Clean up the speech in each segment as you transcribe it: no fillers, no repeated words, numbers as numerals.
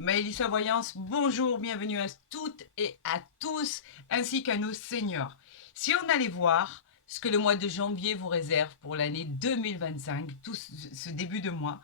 Maëlys Voyance, bonjour, bienvenue à toutes et à tous, ainsi qu'à nos seniors. Si on allait voir ce que le mois de janvier vous réserve pour l'année 2025, tout ce début de mois,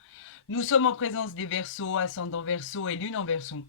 nous sommes en présence des Verseaux, ascendant Verseau et lune en Verseau.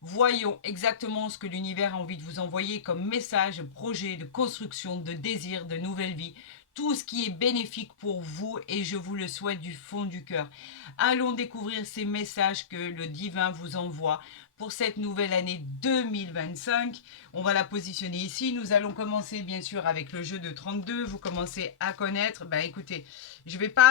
Voyons exactement ce que l'univers a envie de vous envoyer comme message, projet de construction, de désir, de nouvelle vie. Tout ce qui est bénéfique pour vous et je vous le souhaite du fond du cœur. Allons découvrir ces messages que le divin vous envoie pour cette nouvelle année 2025. On va la positionner ici. Nous allons commencer bien sûr avec le jeu de 32. Vous commencez à connaître. Écoutez, je ne vais pas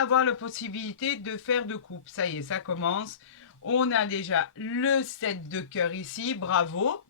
avoir la possibilité de faire de coupe. Ça y est, ça commence. On a déjà le 7 de cœur ici, bravo.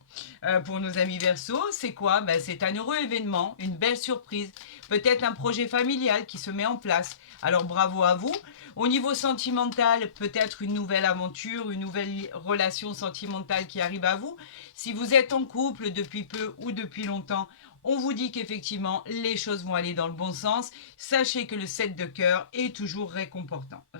Pour nos amis Verseau, c'est quoi? C'est un heureux événement, une belle surprise, peut-être un projet familial qui se met en place. Alors bravo à vous. Au niveau sentimental, peut-être une nouvelle aventure, une nouvelle relation sentimentale qui arrive à vous. Si vous êtes en couple depuis peu ou depuis longtemps, on vous dit qu'effectivement les choses vont aller dans le bon sens. Sachez que le 7 de cœur est toujours réconfortant.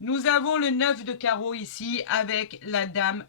Nous avons le 9 de carreau ici avec la dame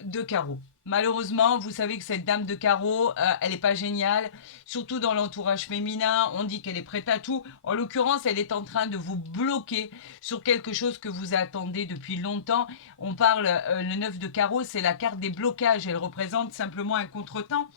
de carreau. Malheureusement, vous savez que cette dame de carreau, elle n'est pas géniale, surtout dans l'entourage féminin. On dit qu'elle est prête à tout. En l'occurrence, elle est en train de vous bloquer sur quelque chose que vous attendez depuis longtemps. On parle, le 9 de carreau, c'est la carte des blocages. Elle représente simplement un contretemps.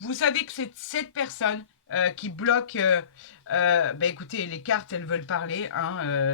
Vous savez que c'est cette personne qui bloque. Écoutez, les cartes, elles veulent parler.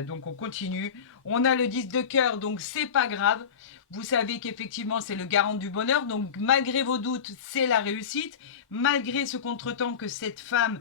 Donc on continue. On a le 10 de cœur, donc c'est pas grave. Vous savez qu'effectivement, c'est le garant du bonheur. Donc, malgré vos doutes, c'est la réussite. Malgré ce contretemps que cette femme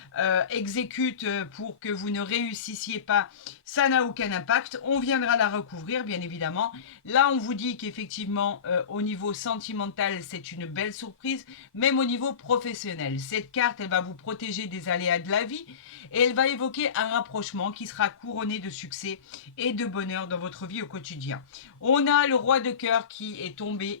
exécute pour que vous ne réussissiez pas, ça n'a aucun impact. On viendra la recouvrir, bien évidemment. Là, on vous dit qu'effectivement, au niveau sentimental, c'est une belle surprise, même au niveau professionnel. Cette carte, elle va vous protéger des aléas de la vie et elle va évoquer un rapprochement qui sera couronné de succès et de bonheur dans votre vie au quotidien. On a le roi de cœur qui est tombé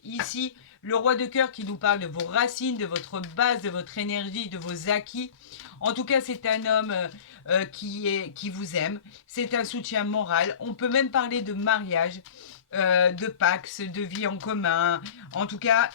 ici. Le roi de cœur qui nous parle de vos racines, de votre base, de votre énergie, de vos acquis. En tout cas, c'est un homme qui vous aime. C'est un soutien moral. On peut même parler de mariage, de pax, de vie en commun. En tout cas,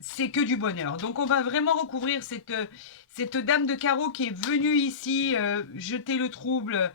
c'est que du bonheur. Donc, on va vraiment recouvrir cette dame de carreau qui est venue ici jeter le trouble.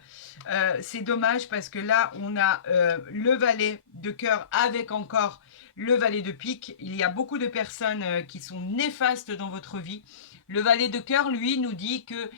C'est dommage parce que là, on a le valet de cœur avec encore le valet de pique. Il y a beaucoup de personnes qui sont néfastes dans votre vie. Le valet de cœur, lui, nous dit que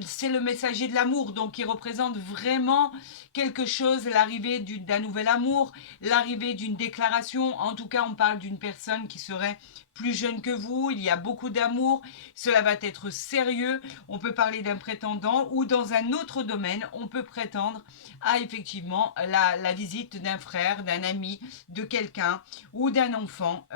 c'est le messager de l'amour, donc il représente vraiment quelque chose, l'arrivée d'un nouvel amour, l'arrivée d'une déclaration. En tout cas, on parle d'une personne qui serait plus jeune que vous, il y a beaucoup d'amour, cela va être sérieux, on peut parler d'un prétendant ou dans un autre domaine, on peut prétendre à effectivement la visite d'un frère, d'un ami, de quelqu'un ou d'un enfant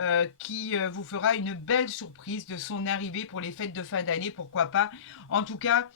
qui vous fera une belle surprise de son arrivée pour les fêtes de fin d'année, pourquoi pas. En tout cas,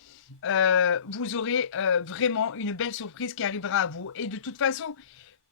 vous aurez vraiment une belle surprise qui arrivera à vous. Et de toute façon,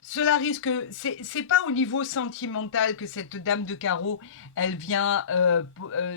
cela risque, c'est pas au niveau sentimental que cette dame de carreau, elle vient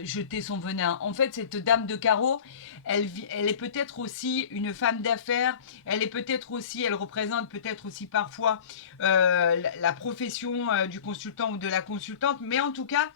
jeter son venin. En fait, cette dame de carreau, elle est peut-être aussi une femme d'affaires. Elle est peut-être aussi, elle représente peut-être aussi parfois la profession du consultant ou de la consultante. Mais en tout cas,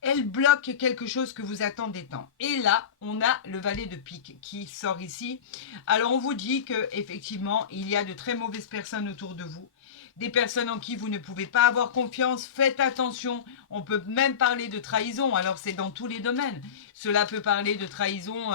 elle bloque quelque chose que vous attendez tant. Et là, on a le valet de pique qui sort ici. Alors, on vous dit que effectivement, il y a de très mauvaises personnes autour de vous. Des personnes en qui vous ne pouvez pas avoir confiance, faites attention. On peut même parler de trahison, alors c'est dans tous les domaines. Cela peut parler de trahison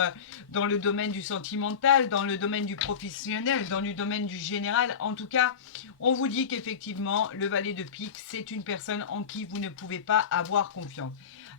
dans le domaine du sentimental, dans le domaine du professionnel, dans le domaine du général. En tout cas, on vous dit qu'effectivement, le valet de pique, c'est une personne en qui vous ne pouvez pas avoir confiance.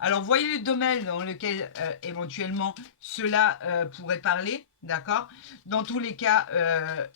Alors, voyez le domaine dans lequel éventuellement cela pourrait parler, d'accord? Dans tous les cas,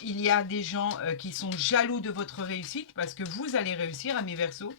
il y a des gens qui sont jaloux de votre réussite parce que vous allez réussir, amis Verseaux.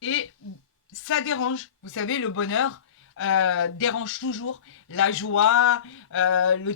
Et ça dérange. Vous savez, le bonheur dérange toujours. La joie,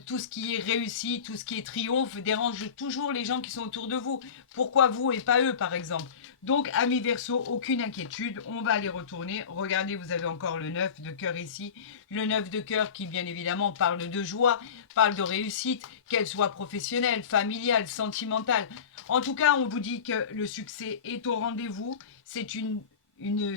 tout ce qui est réussi, tout ce qui est triomphe dérange toujours les gens qui sont autour de vous. Pourquoi vous et pas eux, par exemple? Donc, amis Verseau, aucune inquiétude, on va les retourner. Regardez, vous avez encore le 9 de cœur ici. Le 9 de cœur qui, bien évidemment, parle de joie, parle de réussite, qu'elle soit professionnelle, familiale, sentimentale. En tout cas, on vous dit que le succès est au rendez-vous. C'est une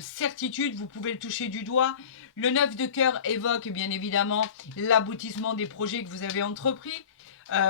certitude, vous pouvez le toucher du doigt. Le 9 de cœur évoque, bien évidemment, l'aboutissement des projets que vous avez entrepris.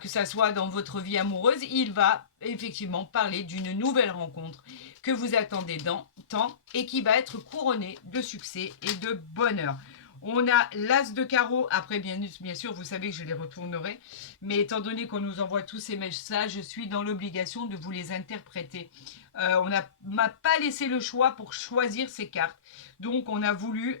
Que ça soit dans votre vie amoureuse, il va effectivement parler d'une nouvelle rencontre que vous attendez dans temps et qui va être couronnée de succès et de bonheur. On a l'As de carreau. Après, bien sûr, vous savez que je les retournerai. Mais étant donné qu'on nous envoie tous ces messages, je suis dans l'obligation de vous les interpréter. On m'a pas laissé le choix pour choisir ces cartes. Donc, on a voulu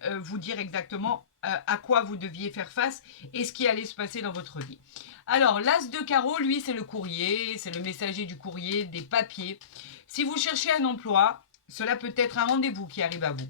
vous dire exactement à quoi vous deviez faire face et ce qui allait se passer dans votre vie. Alors, l'As de carreau, lui, c'est le courrier, c'est le messager du courrier, des papiers. Si vous cherchez un emploi, cela peut être un rendez-vous qui arrive à vous.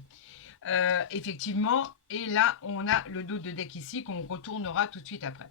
Effectivement, et là, on a le dos de deck ici qu'on retournera tout de suite après.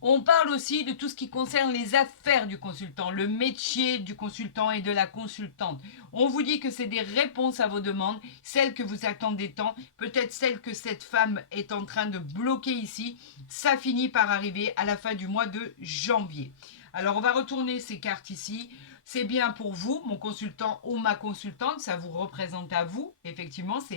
On parle aussi de tout ce qui concerne les affaires du consultant, le métier du consultant et de la consultante. On vous dit que c'est des réponses à vos demandes, celles que vous attendez tant, peut-être celles que cette femme est en train de bloquer ici. Ça finit par arriver à la fin du mois de janvier. Alors, on va retourner ces cartes ici. C'est bien pour vous, mon consultant ou ma consultante, ça vous représente à vous. Effectivement, c'est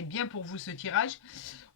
bien pour vous ce tirage.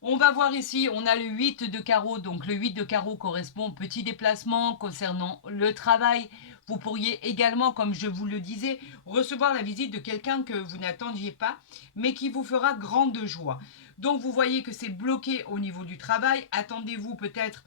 On va voir ici, on a le 8 de carreau. Donc le 8 de carreau correspond au petit déplacement concernant le travail. Vous pourriez également, comme je vous le disais, recevoir la visite de quelqu'un que vous n'attendiez pas, mais qui vous fera grande joie. Donc vous voyez que c'est bloqué au niveau du travail. Attendez-vous peut-être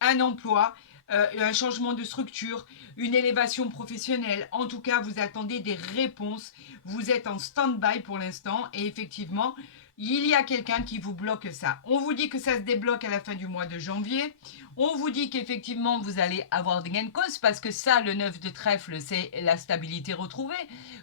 un emploi, un changement de structure, une élévation professionnelle. En tout cas, vous attendez des réponses. Vous êtes en stand-by pour l'instant et effectivement, il y a quelqu'un qui vous bloque ça. On vous dit que ça se débloque à la fin du mois de janvier. On vous dit qu'effectivement, vous allez avoir des gains de cause parce que ça, le 9 de trèfle, c'est la stabilité retrouvée.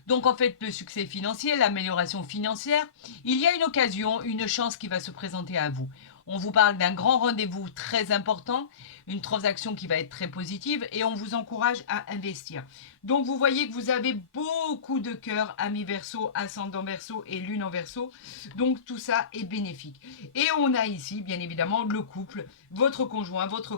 Donc, en fait, le succès financier, l'amélioration financière, il y a une occasion, une chance qui va se présenter à vous. On vous parle d'un grand rendez-vous très important, une transaction qui va être très positive et on vous encourage à investir. Donc, vous voyez que vous avez beaucoup de cœur, amis Verseau, ascendant Verseau et lune en Verseau. Donc, tout ça est bénéfique. Et on a ici, bien évidemment, le couple, votre conjoint, votre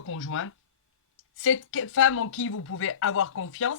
conjointe. Cette femme en qui vous pouvez avoir confiance,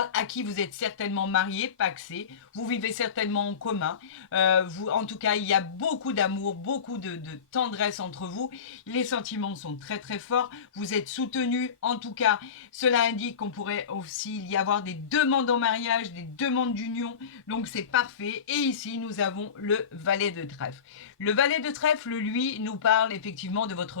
à qui vous êtes certainement marié, pacsé, vous vivez certainement en commun. En tout cas, il y a beaucoup d'amour, beaucoup de tendresse entre vous. Les sentiments sont très très forts. Vous êtes soutenus. En tout cas, cela indique qu'on pourrait aussi y avoir des demandes en mariage, des demandes d'union. Donc c'est parfait. Et ici, nous avons le valet de trèfle. Le valet de trèfle, lui, nous parle effectivement de votre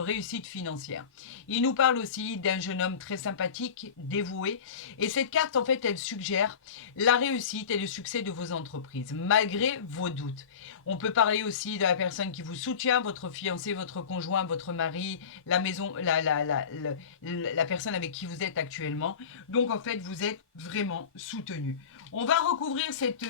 réussite financière. Il nous parle aussi d'un jeune homme très sympathique, dévoué. Et cette carte, en fait, elle suggère la réussite et le succès de vos entreprises, malgré vos doutes. On peut parler aussi de la personne qui vous soutient, votre fiancé, votre conjoint, votre mari, la maison, la personne avec qui vous êtes actuellement. Donc, en fait, vous êtes vraiment soutenu. On va recouvrir cette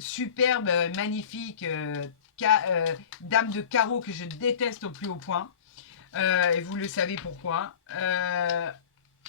superbe, magnifique dame de carreau que je déteste au plus haut point. Et vous le savez pourquoi.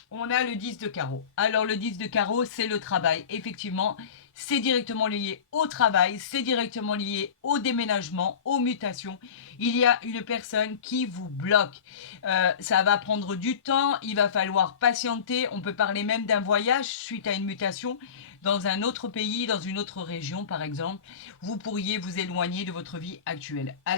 On a le 10 de carreau. Alors le 10 de carreau, c'est le travail. Effectivement, c'est directement lié au travail, c'est directement lié au déménagement, aux mutations. Il y a une personne qui vous bloque. Ça va prendre du temps, il va falloir patienter. On peut parler même d'un voyage suite à une mutation dans un autre pays, dans une autre région par exemple. Vous pourriez vous éloigner de votre vie actuelle. À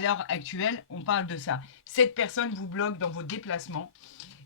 l'heure actuelle, on parle de ça. Cette personne vous bloque dans vos déplacements.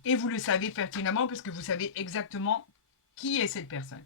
Et vous le savez pertinemment parce que vous savez exactement qui est cette personne.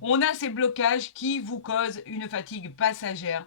On a ces blocages qui vous causent une fatigue passagère.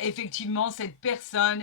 Effectivement, cette personne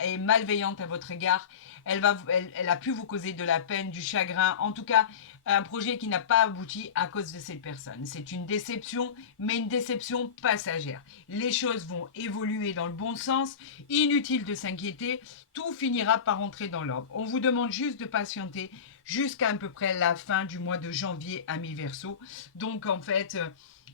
est malveillante à votre égard. Elle a pu vous causer de la peine, du chagrin. En tout cas, un projet qui n'a pas abouti à cause de cette personne. C'est une déception, mais une déception passagère. Les choses vont évoluer dans le bon sens. Inutile de s'inquiéter. Tout finira par entrer dans l'ordre. On vous demande juste de patienter jusqu'à à peu près la fin du mois de janvier à mi-verso. Donc en fait,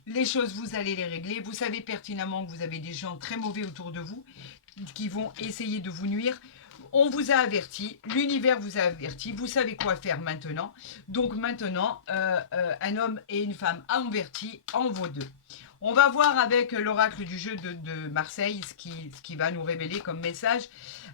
les choses, vous allez les régler. Vous savez pertinemment que vous avez des gens très mauvais autour de vous qui vont essayer de vous nuire. On vous a averti, l'univers vous a averti, vous savez quoi faire maintenant. Donc maintenant, un homme et une femme avertis en vaut deux. On va voir avec l'oracle du jeu de Marseille ce qui va nous révéler comme message.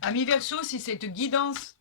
Amis Verseau, si cette guidance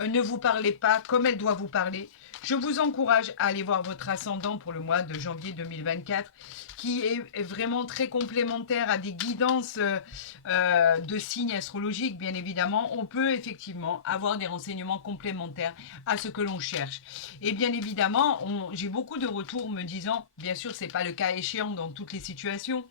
ne vous parlait pas comme elle doit vous parler, je vous encourage à aller voir votre ascendant pour le mois de janvier 2024, qui est vraiment très complémentaire à des guidances de signes astrologiques, bien évidemment. On peut effectivement avoir des renseignements complémentaires à ce que l'on cherche. Et bien évidemment, j'ai beaucoup de retours me disant, bien sûr, ce n'est pas le cas échéant dans toutes les situations,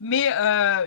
mais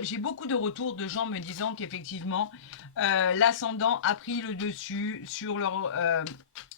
j'ai beaucoup de retours de gens me disant qu'effectivement, l'ascendant a pris le dessus sur leur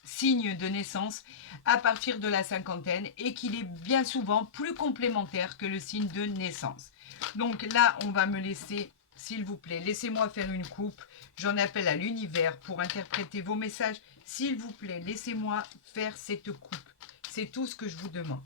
signe de naissance à partir de la cinquantaine et qu'il est bien souvent plus complémentaire que le signe de naissance. Donc là, on va me laisser, s'il vous plaît, laissez-moi faire une coupe. J'en appelle à l'univers pour interpréter vos messages. S'il vous plaît, laissez-moi faire cette coupe. C'est tout ce que je vous demande.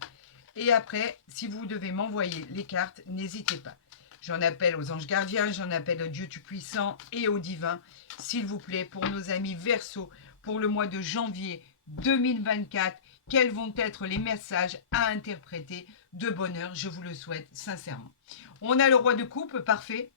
Et après, si vous devez m'envoyer les cartes, n'hésitez pas. J'en appelle aux anges gardiens, j'en appelle au Dieu Tout-Puissant et au Divin, s'il vous plaît, pour nos amis Verseau, pour le mois de janvier 2024. Quels vont être les messages à interpréter de bonheur? Je vous le souhaite sincèrement. On a le roi de coupe, parfait.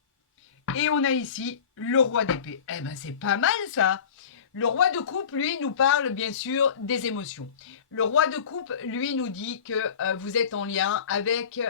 Et on a ici le roi d'épée. Eh ben, c'est pas mal ça. Le roi de coupe, lui, nous parle bien sûr des émotions. Le roi de coupe, lui, nous dit que vous êtes en lien avec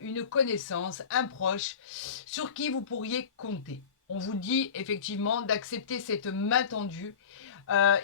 une connaissance, un proche, sur qui vous pourriez compter. On vous dit effectivement d'accepter cette main tendue.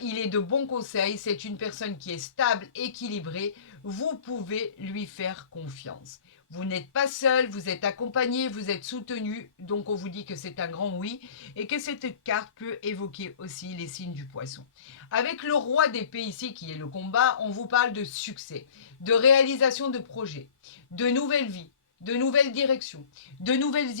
Il est de bons conseils, c'est une personne qui est stable, équilibrée. Vous pouvez lui faire confiance. Vous n'êtes pas seul, vous êtes accompagné, vous êtes soutenu, donc on vous dit que c'est un grand oui et que cette carte peut évoquer aussi les signes du poisson. Avec le roi d'épée ici qui est le combat, on vous parle de succès, de réalisation de projets, de nouvelles vies, de nouvelles directions, de nouvelles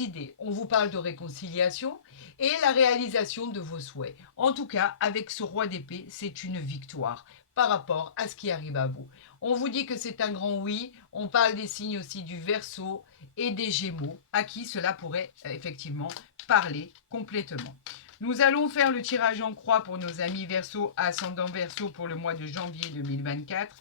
idées. On vous parle de réconciliation et la réalisation de vos souhaits. En tout cas, avec ce roi d'épée, c'est une victoire par rapport à ce qui arrive à vous. On vous dit que c'est un grand oui. On parle des signes aussi du Verseau et des Gémeaux, à qui cela pourrait effectivement parler complètement. Nous allons faire le tirage en croix pour nos amis Verseau, ascendant Verseau pour le mois de janvier 2024.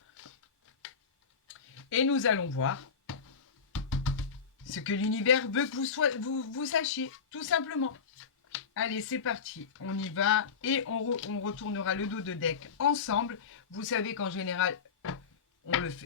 Et nous allons voir ce que l'univers veut que vous sachiez, tout simplement. Allez, c'est parti, on y va et on retournera le dos de deck ensemble. Vous savez qu'en général,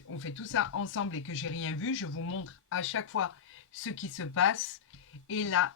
on fait tout ça ensemble et que j'ai rien vu. Je vous montre à chaque fois ce qui se passe. Et là,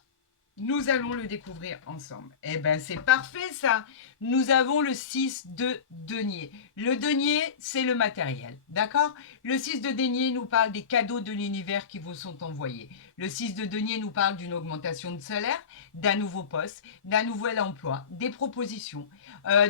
nous allons le découvrir ensemble. Eh bien, c'est parfait ça. Nous avons le 6 de denier. Le denier, c'est le matériel, d'accord? Le 6 de denier nous parle des cadeaux de l'univers qui vous sont envoyés. Le 6 de denier nous parle d'une augmentation de salaire, d'un nouveau poste, d'un nouvel emploi, des propositions,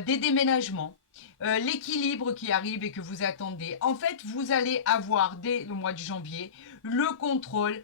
des déménagements. L'équilibre qui arrive et que vous attendez. En fait, vous allez avoir dès le mois de janvier le contrôle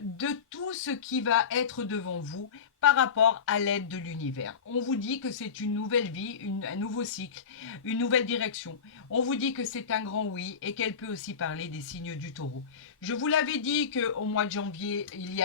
de tout ce qui va être devant vous par rapport à l'aide de l'univers. On vous dit que c'est une nouvelle vie, un nouveau cycle, une nouvelle direction. On vous dit que c'est un grand oui et qu'elle peut aussi parler des signes du taureau. Je vous l'avais dit qu'au mois de janvier, il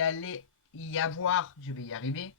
allait y avoir, je vais y arriver,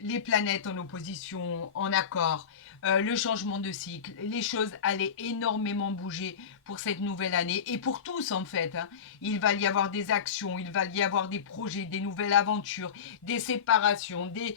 les planètes en opposition, en accord, le changement de cycle, les choses allaient énormément bouger pour cette nouvelle année et pour tous en fait. Hein. Il va y avoir des actions, il va y avoir des projets, des nouvelles aventures, des séparations, des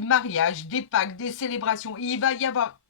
mariages, des pactes, des célébrations. Il va y avoir...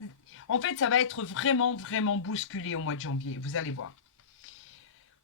En fait, ça va être vraiment, vraiment bousculé au mois de janvier, vous allez voir.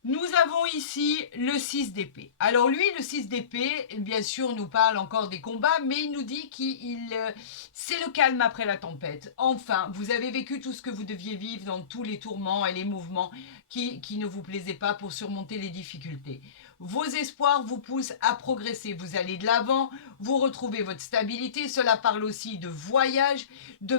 Nous avons ici le 6 d'épée. Alors lui, le 6 d'épée, bien sûr, nous parle encore des combats, mais il nous dit que c'est le calme après la tempête. Enfin, vous avez vécu tout ce que vous deviez vivre dans tous les tourments et les mouvements qui ne vous plaisaient pas pour surmonter les difficultés. Vos espoirs vous poussent à progresser. Vous allez de l'avant, vous retrouvez votre stabilité. Cela parle aussi de voyage, de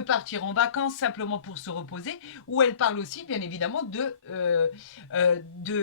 partir en vacances simplement pour se reposer, ou elle parle aussi, bien évidemment, de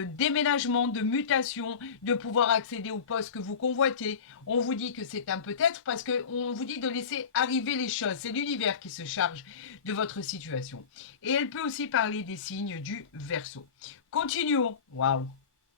déménagement, de mutation, de pouvoir accéder au poste que vous convoitez. On vous dit que c'est un peut-être parce qu'on vous dit de laisser arriver les choses. C'est l'univers qui se charge de votre situation. Et elle peut aussi parler des signes du Verseau. Continuons. Waouh,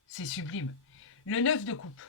c'est sublime. Le 9 de coupe.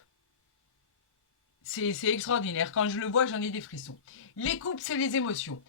C'est extraordinaire. Quand je le vois, j'en ai des frissons. Les coupes, c'est les émotions.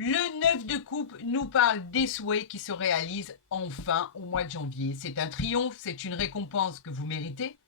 Le 9 de coupe nous parle des souhaits qui se réalisent enfin au mois de janvier. C'est un triomphe, c'est une récompense que vous méritez.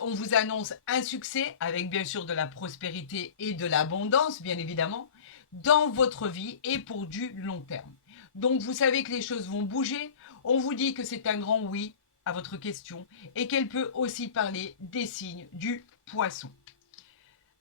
On vous annonce un succès avec bien sûr de la prospérité et de l'abondance, bien évidemment, dans votre vie et pour du long terme. Donc vous savez que les choses vont bouger. On vous dit que c'est un grand oui à votre question et qu'elle peut aussi parler des signes du poisson.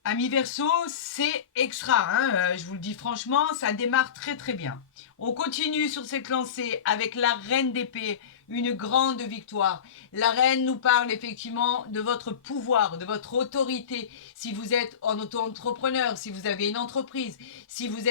Amis Verseau, c'est extra, hein, je vous le dis franchement, ça démarre très très bien. On continue sur cette lancée avec la Reine d'épée, une grande victoire. La Reine nous parle effectivement de votre pouvoir, de votre autorité. Si vous êtes en auto-entrepreneur, si vous avez une entreprise, si vous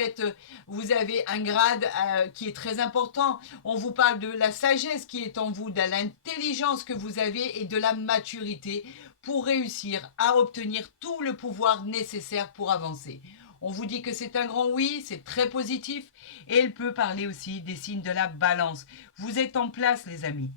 avez un grade qui est très important, on vous parle de la sagesse qui est en vous, de l'intelligence que vous avez et de la maturité pour réussir à obtenir tout le pouvoir nécessaire pour avancer. On vous dit que c'est un grand oui, c'est très positif et elle peut parler aussi des signes de la balance. Vous êtes en place les amis.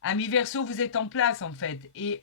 Amis Verseau, vous êtes en place en fait et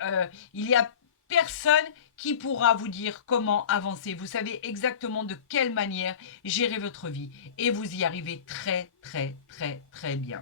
il y a personne qui pourra vous dire comment avancer. Vous savez exactement de quelle manière gérer votre vie et vous y arrivez très très très très bien.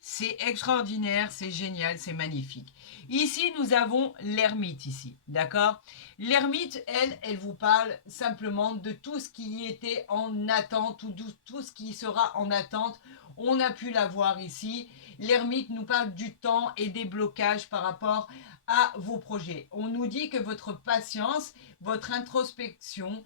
C'est extraordinaire, c'est génial, c'est magnifique. Ici, nous avons l'ermite ici, d'accord? L'ermite, elle vous parle simplement de tout ce qui était en attente ou tout ce qui sera en attente. On a pu la voir ici. L'ermite nous parle du temps et des blocages par rapport à vos projets. On nous dit que votre patience, votre introspection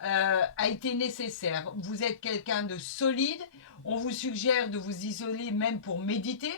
a été nécessaire. Vous êtes quelqu'un de solide. On vous suggère de vous isoler même pour méditer.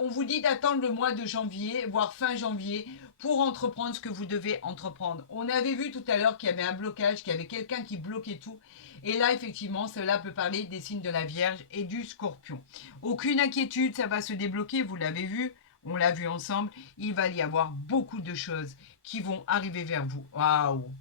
On vous dit d'attendre le mois de janvier, voire fin janvier, pour entreprendre ce que vous devez entreprendre. On avait vu tout à l'heure qu'il y avait un blocage, qu'il y avait quelqu'un qui bloquait tout. Et là, effectivement, cela peut parler des signes de la Vierge et du Scorpion. Aucune inquiétude, ça va se débloquer, vous l'avez vu, on l'a vu ensemble. Il va y avoir beaucoup de choses qui vont arriver vers vous. Waouh!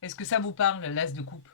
Est-ce que ça vous parle, l'as de coupe?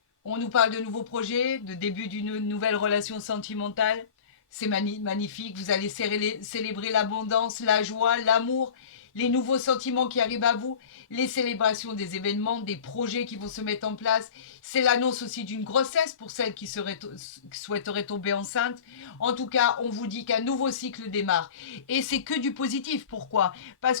On nous parle de nouveaux projets, de début d'une nouvelle relation sentimentale. C'est magnifique. Vous allez célébrer l'abondance, la joie, l'amour, les nouveaux sentiments qui arrivent à vous, les célébrations des événements, des projets qui vont se mettre en place. C'est l'annonce aussi d'une grossesse pour celles qui souhaiteraient tomber enceinte. En tout cas, on vous dit qu'un nouveau cycle démarre. Et c'est que du positif. Pourquoi? Parce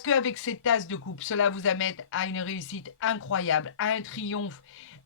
qu'avec cette tasse de coupe, cela vous amène à une réussite incroyable, à un triomphe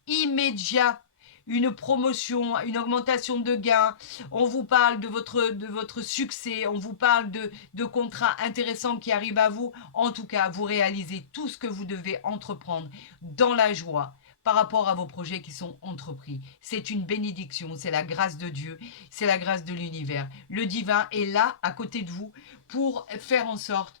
immédiat, une promotion, une augmentation de gains, on vous parle de votre succès, on vous parle de contrats intéressants qui arrivent à vous. En tout cas, vous réalisez tout ce que vous devez entreprendre dans la joie par rapport à vos projets qui sont entrepris. C'est une bénédiction, c'est la grâce de Dieu, c'est la grâce de l'univers. Le divin est là, à côté de vous, pour faire en sorte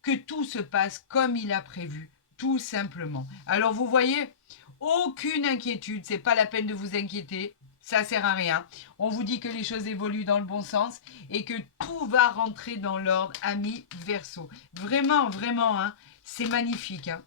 que tout se passe comme il a prévu, tout simplement. Alors vous voyez, aucune inquiétude, c'est pas la peine de vous inquiéter, ça sert à rien. On vous dit que les choses évoluent dans le bon sens et que tout va rentrer dans l'ordre, amis Verseau. Vraiment, vraiment, hein, c'est magnifique. Hein.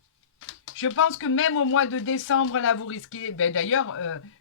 Je pense que même au mois de décembre, là, vous risquez... D'ailleurs,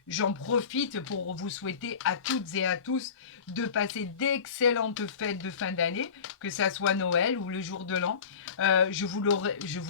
j'en profite pour vous souhaiter à toutes et à tous de passer d'excellentes fêtes de fin d'année, que ça soit Noël ou le jour de l'an. Je vous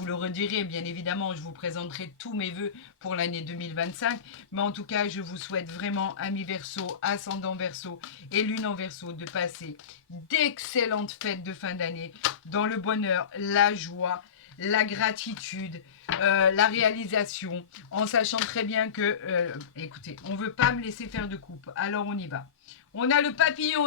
le redirai, bien évidemment, je vous présenterai tous mes vœux pour l'année 2025. Mais en tout cas, je vous souhaite vraiment, amis Verseau, ascendant Verseau et lune en Verseau, de passer d'excellentes fêtes de fin d'année dans le bonheur, la joie, la gratitude, la réalisation, en sachant très bien que, écoutez, on ne veut pas me laisser faire de coupe, alors on y va. On a le papillon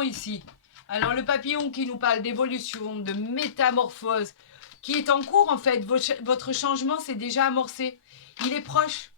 ici. Alors le papillon qui nous parle d'évolution, de métamorphose, qui est en cours en fait. Votre changement s'est déjà amorcé. Il est proche.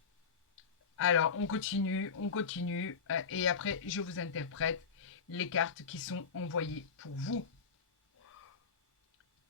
Alors on continue, et après je vous interprète les cartes qui sont envoyées pour vous.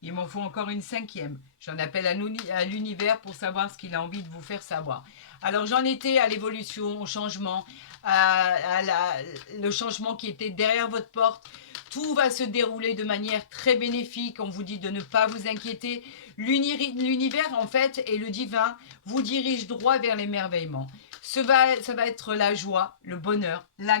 Il m'en faut encore une cinquième. J'en appelle à l'univers pour savoir ce qu'il a envie de vous faire savoir. Alors j'en étais à l'évolution, au changement, le changement qui était derrière votre porte. Tout va se dérouler de manière très bénéfique. On vous dit de ne pas vous inquiéter. L'univers, en fait, et le divin vous dirige droit vers l'émerveillement. Ça va être la joie, le bonheur, la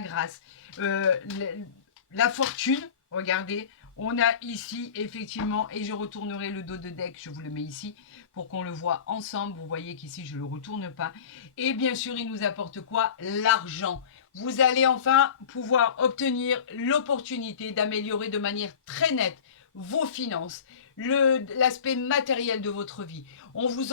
grâce, la fortune. Regardez, On a ici, effectivement, et je retournerai le dos de deck, je vous le mets ici, pour qu'on le voit ensemble. Vous voyez qu'ici, je ne le retourne pas. Et bien sûr, il nous apporte quoi? L'argent. Vous allez enfin pouvoir obtenir l'opportunité d'améliorer de manière très nette vos finances, l'aspect matériel de votre vie. On vous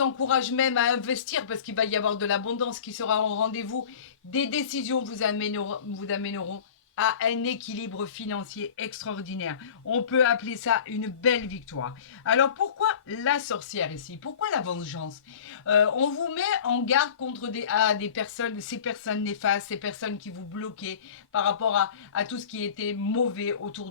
encourage même à investir parce qu'il va y avoir de l'abondance qui sera au rendez-vous. Des décisions vous amèneront à un équilibre financier extraordinaire. On peut appeler ça une belle victoire. Alors pourquoi la sorcière ici? Pourquoi la vengeance? On vous met en garde contre des personnes, ces personnes néfastes, ces personnes qui vous bloquaient par rapport à tout ce qui était mauvais autour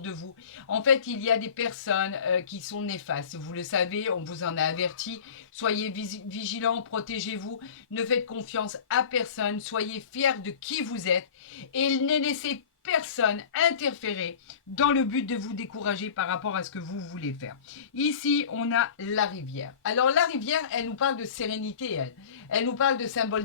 de vous. En fait, il y a des personnes qui sont néfastes. Vous le savez, on vous en a averti. Soyez vigilants, protégez-vous. Ne faites confiance à personne. Soyez fiers de qui vous êtes. Et ne laissez personne interférer dans le but de vous décourager par rapport à ce que vous voulez faire. Ici, on a la rivière. Alors la rivière, elle nous parle de sérénité, elle nous parle de symbole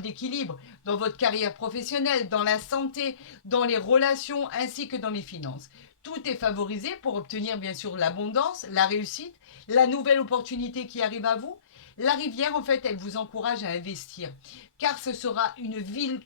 d'équilibre dans votre carrière professionnelle, dans la santé, dans les relations ainsi que dans les finances. Tout est favorisé pour obtenir bien sûr l'abondance, la réussite, la nouvelle opportunité qui arrive à vous. La rivière, en fait, elle vous encourage à investir, car ce sera une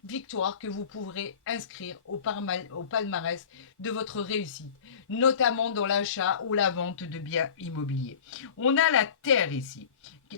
victoire que vous pourrez inscrire au palmarès de votre réussite, notamment dans l'achat ou la vente de biens immobiliers. On a la terre ici,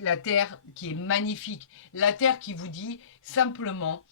la terre qui est magnifique, la terre qui vous dit simplement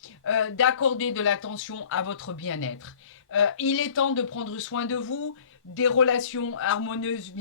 d'accorder de l'attention à votre bien-être. Il est temps de prendre soin de vous. Des relations harmonieuses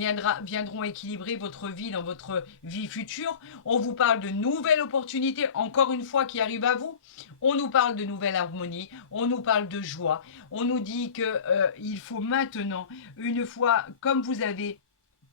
viendront équilibrer votre vie dans votre vie future. On vous parle de nouvelles opportunités, encore une fois, qui arrivent à vous. On nous parle de nouvelle harmonie, on nous parle de joie. On nous dit qu'il faut maintenant, une fois, comme vous avez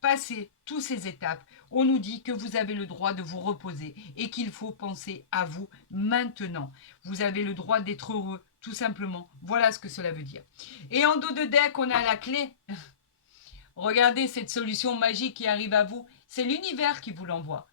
passé toutes ces étapes, on nous dit que vous avez le droit de vous reposer et qu'il faut penser à vous maintenant. Vous avez le droit d'être heureux, tout simplement. Voilà ce que cela veut dire. Et en dos de deck, on a la clé. Regardez cette solution magique qui arrive à vous. C'est l'univers qui vous l'envoie.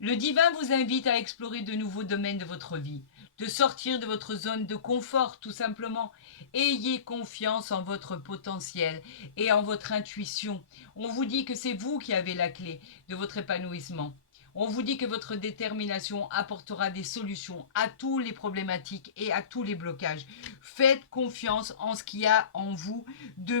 Le divin vous invite à explorer de nouveaux domaines de votre vie, de sortir de votre zone de confort, tout simplement. Ayez confiance en votre potentiel et en votre intuition. On vous dit que c'est vous qui avez la clé de votre épanouissement. On vous dit que votre détermination apportera des solutions à toutes les problématiques et à tous les blocages. Faites confiance en ce qu'il y a en vous de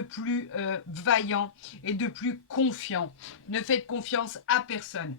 plus vaillant et de plus confiant. Ne faites confiance à personne.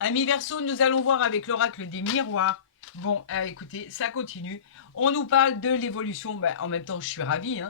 Amis Verseau, nous allons voir avec l'oracle des miroirs. Bon, écoutez, ça continue. On nous parle de l'évolution. En même temps, je suis ravie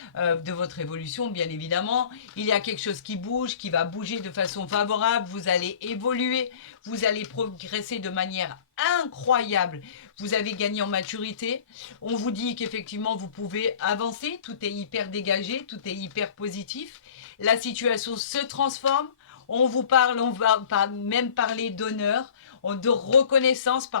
de votre évolution, bien évidemment. Il y a quelque chose qui bouge, qui va bouger de façon favorable. Vous allez évoluer, vous allez progresser de manière incroyable. Vous avez gagné en maturité. On vous dit qu'effectivement, vous pouvez avancer. Tout est hyper dégagé, tout est hyper positif. La situation se transforme. On vous parle, on va même parler d'honneur, de reconnaissance par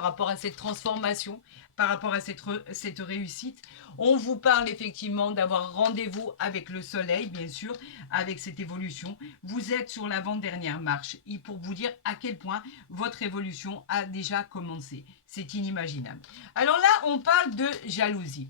rapport à cette transformation, par rapport à cette réussite. On vous parle effectivement d'avoir rendez-vous avec le soleil, bien sûr, avec cette évolution. Vous êtes sur l'avant-dernière marche et pour vous dire à quel point votre évolution a déjà commencé. C'est inimaginable. Alors là, on parle de jalousie.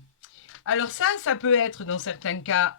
Alors ça peut être dans certains cas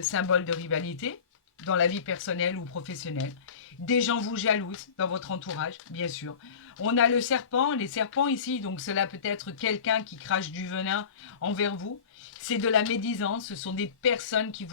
symbole de rivalité, dans la vie personnelle ou professionnelle. Des gens vous jalousent dans votre entourage, bien sûr. On a le serpent, les serpents ici, donc cela peut être quelqu'un qui crache du venin envers vous. C'est de la médisance, ce sont des personnes qui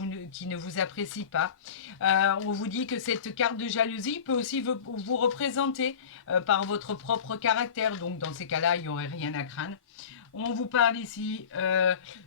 ne vous apprécient pas. On vous dit que cette carte de jalousie peut aussi vous représenter par votre propre caractère, donc dans ces cas-là, il n'y aurait rien à craindre. On vous parle ici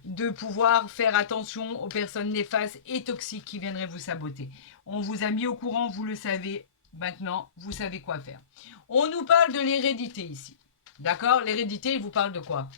de pouvoir faire attention aux personnes néfastes et toxiques qui viendraient vous saboter. On vous a mis au courant, vous le savez. Maintenant, vous savez quoi faire. On nous parle de l'hérédité ici. D'accord? L'hérédité, il vous parle de quoi?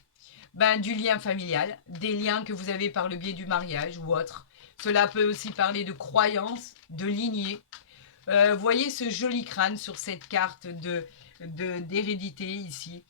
Du lien familial, des liens que vous avez par le biais du mariage ou autre. Cela peut aussi parler de croyances, de lignée. Voyez ce joli crâne sur cette carte d'hérédité ici.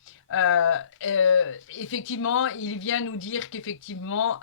Effectivement, il vient nous dire qu'effectivement,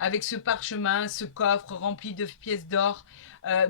avec ce parchemin, ce coffre rempli de pièces d'or,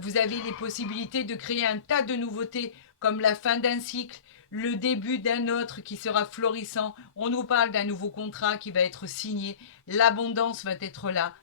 vous avez les possibilités de créer un tas de nouveautés comme la fin d'un cycle, le début d'un autre qui sera florissant. On nous parle d'un nouveau contrat qui va être signé. L'abondance va être là.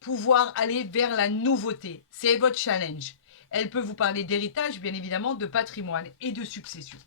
Pouvoir aller vers la nouveauté, c'est votre challenge. Elle peut vous parler d'héritage, bien évidemment, de patrimoine et de succession.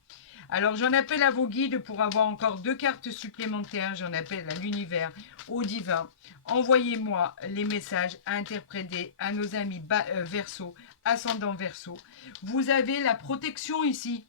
Alors, j'en appelle à vos guides pour avoir encore 2 cartes supplémentaires. J'en appelle à l'univers, au divin. Envoyez-moi les messages à interpréter à nos amis Verseau, ascendant Verseau. Vous avez la protection ici.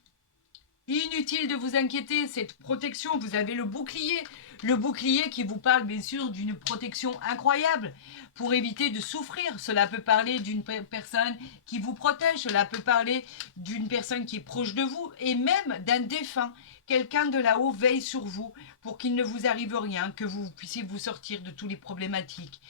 Inutile de vous inquiéter, cette protection, vous avez le bouclier qui vous parle bien sûr d'une protection incroyable pour éviter de souffrir. Cela peut parler d'une personne qui vous protège, cela peut parler d'une personne qui est proche de vous et même d'un défunt. Quelqu'un de là-haut veille sur vous pour qu'il ne vous arrive rien, que vous puissiez vous sortir de toutes les problématiques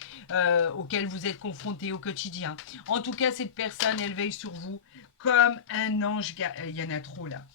auxquelles vous êtes confrontés au quotidien. En tout cas, cette personne, elle veille sur vous comme un ange. Il y en a trop là.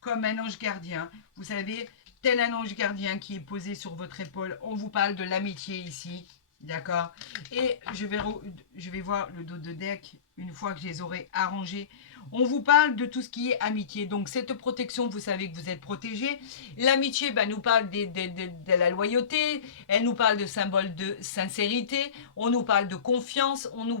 Comme un ange gardien. Vous savez, tel un ange gardien qui est posé sur votre épaule. On vous parle de l'amitié ici. D'accord. Et je vais voir le dos de deck une fois que je les aurai arrangés. On vous parle de tout ce qui est amitié. Donc, cette protection, vous savez que vous êtes protégé. L'amitié nous parle de la loyauté. Elle nous parle de symbole de sincérité. On nous parle de confiance. On nous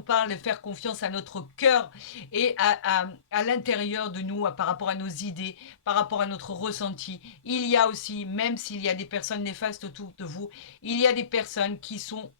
parle de faire confiance à notre cœur et à l'intérieur de nous par rapport à nos idées, par rapport à notre ressenti. Il y a aussi, même s'il y a des personnes néfastes autour de vous, il y a des personnes qui sont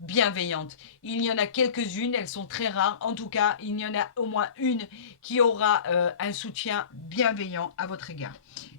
bienveillantes. Il y en a quelques-unes, elles sont très rares. En tout cas, il y en a au moins une qui aura un soutien bienveillant à votre égard.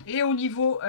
Et au niveau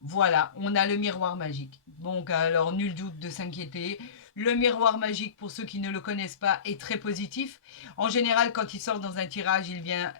voilà, on a le miroir magique. Donc, alors, nul doute de s'inquiéter. Le miroir magique, pour ceux qui ne le connaissent pas, est très positif. En général, quand il sort dans un tirage, il vient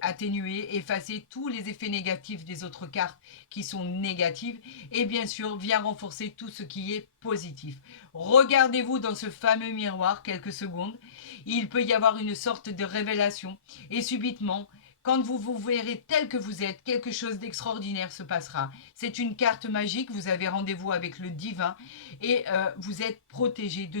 atténuer, effacer tous les effets négatifs des autres cartes qui sont négatives. Et bien sûr, vient renforcer tout ce qui est positif. Regardez-vous dans ce fameux miroir quelques secondes. Il peut y avoir une sorte de révélation. Et subitement, quand vous vous verrez tel que vous êtes, quelque chose d'extraordinaire se passera. C'est une carte magique, vous avez rendez-vous avec le divin et vous êtes protégé de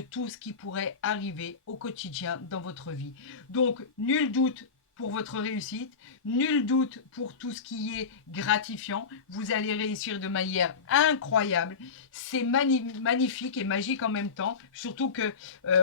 tout ce qui pourrait arriver au quotidien dans votre vie. Donc, nul doute pour votre réussite, nul doute pour tout ce qui est gratifiant. Vous allez réussir de manière incroyable. C'est magnifique et magique en même temps, surtout que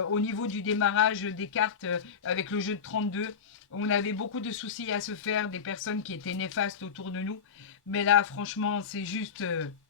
au niveau du démarrage des cartes avec le jeu de 32, on avait beaucoup de soucis à se faire, des personnes qui étaient néfastes autour de nous. Mais là, franchement, c'est juste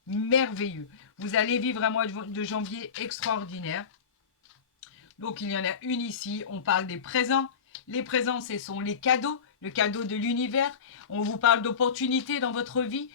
merveilleux. Vous allez vivre un mois de janvier extraordinaire. Donc, il y en a une ici. On parle des présents. Les présents, ce sont les cadeaux, le cadeau de l'univers. On vous parle d'opportunités dans votre vie,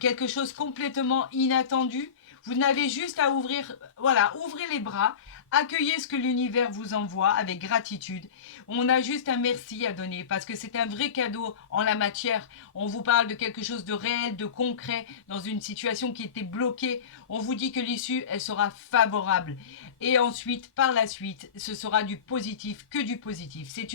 quelque chose complètement inattendu. Vous n'avez juste à ouvrir, voilà, ouvrez les bras, accueillez ce que l'univers vous envoie avec gratitude. On a juste un merci à donner parce que c'est un vrai cadeau en la matière. On vous parle de quelque chose de réel, de concret, dans une situation qui était bloquée. On vous dit que l'issue, elle sera favorable. Et ensuite, par la suite, ce sera du positif, que du positif. C'est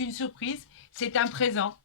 une surprise, c'est un présent.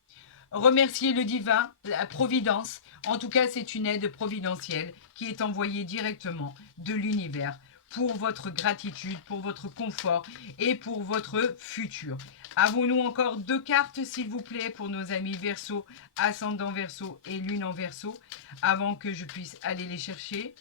Remerciez le divin, la providence. En tout cas, c'est une aide providentielle qui est envoyée directement de l'univers pour votre gratitude, pour votre confort et pour votre futur. Avons-nous encore 2 cartes, s'il vous plaît, pour nos amis Verseau, ascendant Verseau et lune en Verseau, avant que je puisse aller les chercher?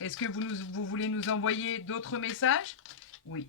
Est-ce que vous voulez nous envoyer d'autres messages? Oui.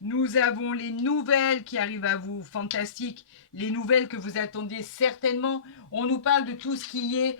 Nous avons les nouvelles qui arrivent à vous, fantastiques. Les nouvelles que vous attendez certainement. On nous parle de tout ce qui est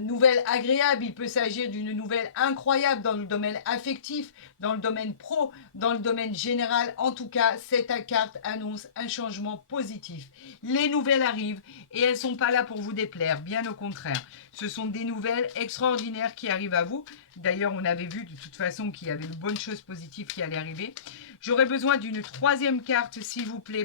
nouvelle agréable. Il peut s'agir d'une nouvelle incroyable dans le domaine affectif, dans le domaine pro, dans le domaine général. En tout cas, cette carte annonce un changement positif. Les nouvelles arrivent et elles ne sont pas là pour vous déplaire, bien au contraire. Ce sont des nouvelles extraordinaires qui arrivent à vous. D'ailleurs, on avait vu de toute façon qu'il y avait de bonnes choses positives qui allaient arriver. J'aurais besoin d'une 3e carte, s'il vous plaît,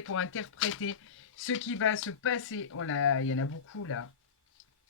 pour interpréter ce qui va se passer. Oh là, il y en a beaucoup là.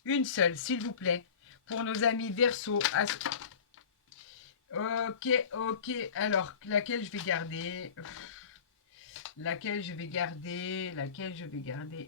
Une seule, s'il vous plaît, pour nos amis Verseau. Ok. Alors, laquelle je vais garder? Laquelle je vais garder?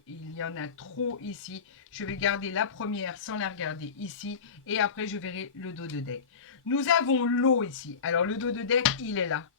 Il y en a trop ici. Je vais garder la première sans la regarder ici. Et après, je verrai le dos de deck. Nous avons l'eau ici. Alors, le dos de deck, il est là.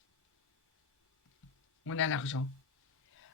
On a l'argent.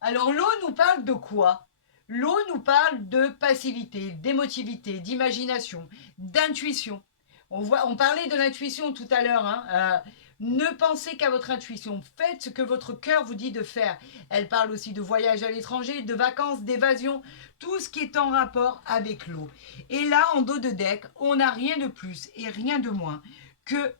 Alors, l'eau nous parle de quoi? L'eau nous parle de passivité, d'émotivité, d'imagination, d'intuition. On parlait de l'intuition tout à l'heure. Ne pensez qu'à votre intuition. Faites ce que votre cœur vous dit de faire. Elle parle aussi de voyage à l'étranger, de vacances, d'évasion, tout ce qui est en rapport avec l'eau. Et là, en dos de deck, on n'a rien de plus et rien de moins que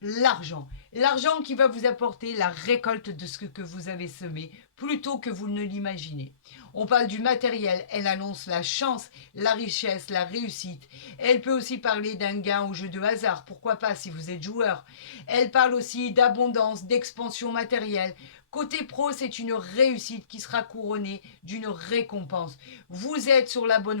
l'argent. L'argent qui va vous apporter la récolte de ce que vous avez semé, plutôt que vous ne l'imaginez. On parle du matériel, elle annonce la chance, la richesse, la réussite. Elle peut aussi parler d'un gain au jeu de hasard, pourquoi pas si vous êtes joueur. Elle parle aussi d'abondance, d'expansion matérielle. Côté pro, c'est une réussite qui sera couronnée d'une récompense. Vous êtes sur la bonne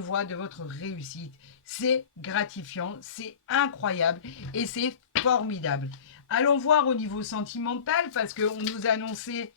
voie de votre réussite. C'est gratifiant, c'est incroyable et c'est formidable. Allons voir au niveau sentimental parce qu'on nous a annoncé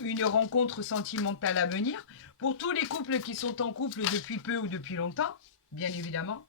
une rencontre sentimentale à venir. Pour tous les couples qui sont en couple depuis peu ou depuis longtemps, bien évidemment.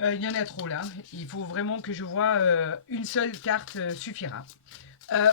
Il y en a trop là. Il faut vraiment que je vois une seule carte suffira.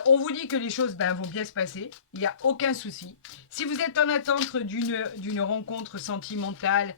On vous dit que les choses vont bien se passer. Il n'y a aucun souci. Si vous êtes en attente d'une rencontre sentimentale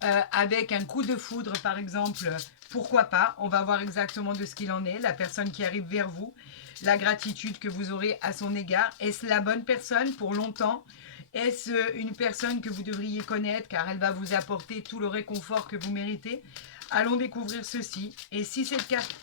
avec un coup de foudre, par exemple, pourquoi pas? On va voir exactement de ce qu'il en est. La personne qui arrive vers vous, la gratitude que vous aurez à son égard. Est-ce la bonne personne pour longtemps? Est-ce une personne que vous devriez connaître car elle va vous apporter tout le réconfort que vous méritez? Allons découvrir ceci. Et si cette carte...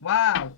Waouh!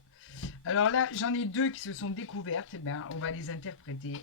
Alors là, j'en ai deux qui se sont découvertes. On va les interpréter.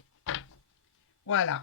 Voilà.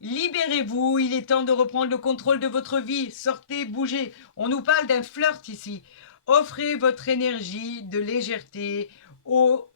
Libérez-vous, il est temps de reprendre le contrôle de votre vie. Sortez, bougez. On nous parle d'un flirt ici. Offrez votre énergie de légèreté aux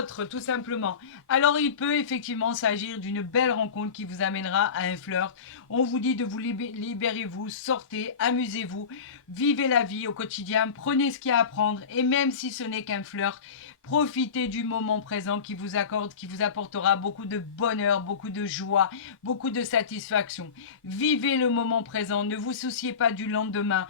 autres, tout simplement. Alors, il peut effectivement s'agir d'une belle rencontre qui vous amènera à un flirt. On vous dit de vous libérez-vous, sortez, amusez-vous, vivez la vie au quotidien, prenez ce qu'il y a à prendre. Et même si ce n'est qu'un flirt, profitez du moment présent qui vous apportera beaucoup de bonheur, beaucoup de joie, beaucoup de satisfaction. Vivez le moment présent, ne vous souciez pas du lendemain.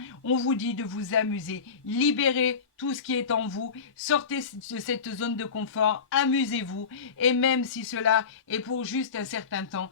On vous dit de vous amuser, libérez tout ce qui est en vous, sortez de cette zone de confort, amusez-vous et même si cela est pour juste un certain temps,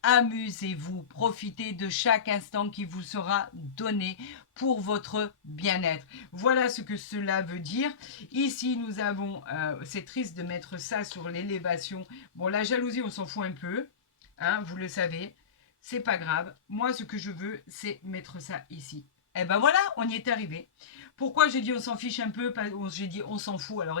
amusez-vous, profitez de chaque instant qui vous sera donné pour votre bien-être. Voilà ce que cela veut dire. Ici, nous avons, c'est triste de mettre ça sur l'élévation. Bon, la jalousie, on s'en fout un peu, hein, vous le savez, c'est pas grave. Moi, ce que je veux, c'est mettre ça ici. Et voilà, on y est arrivé. Pourquoi j'ai dit on s'en fiche un peu? J'ai dit on s'en fout, alors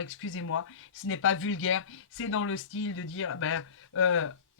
excusez-moi, ce n'est pas vulgaire, c'est dans le style de dire,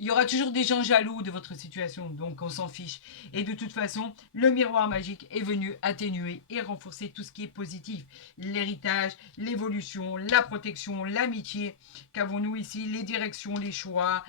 il y aura toujours des gens jaloux de votre situation, donc on s'en fiche. Et de toute façon, le miroir magique est venu atténuer et renforcer tout ce qui est positif. L'héritage, l'évolution, la protection, l'amitié. Qu'avons-nous ici? Les directions, les choix.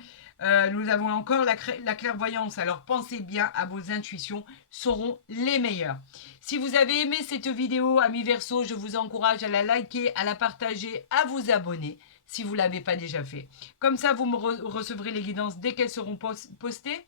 Nous avons encore la clairvoyance. Alors pensez bien à vos intuitions, seront les meilleures. Si vous avez aimé cette vidéo, amis Verseau, je vous encourage à la liker, à la partager, à vous abonner si vous ne l'avez pas déjà fait. Comme ça, vous me recevrez les guidances dès qu'elles seront postées.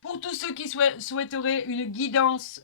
Pour tous ceux qui souhaiteraient une guidance,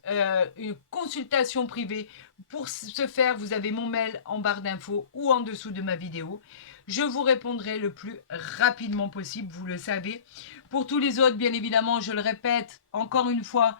une consultation privée, pour ce faire, vous avez mon mail en barre d'infos ou en dessous de ma vidéo. Je vous répondrai le plus rapidement possible, vous le savez. Pour tous les autres, bien évidemment, je le répète encore une fois,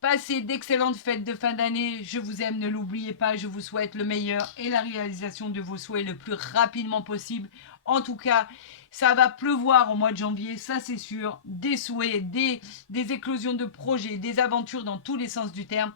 passez d'excellentes fêtes de fin d'année. Je vous aime, ne l'oubliez pas. Je vous souhaite le meilleur et la réalisation de vos souhaits le plus rapidement possible. En tout cas, ça va pleuvoir au mois de janvier, ça c'est sûr. Des souhaits, des éclosions de projets, des aventures dans tous les sens du terme,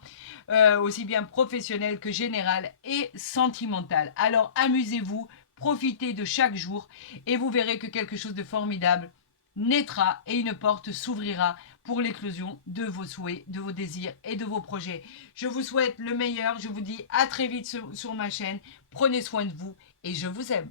aussi bien professionnel que général et sentimental. Alors amusez-vous, profitez de chaque jour et vous verrez que quelque chose de formidable naîtra et une porte s'ouvrira pour l'éclosion de vos souhaits, de vos désirs et de vos projets. Je vous souhaite le meilleur. Je vous dis à très vite sur ma chaîne. Prenez soin de vous et je vous aime.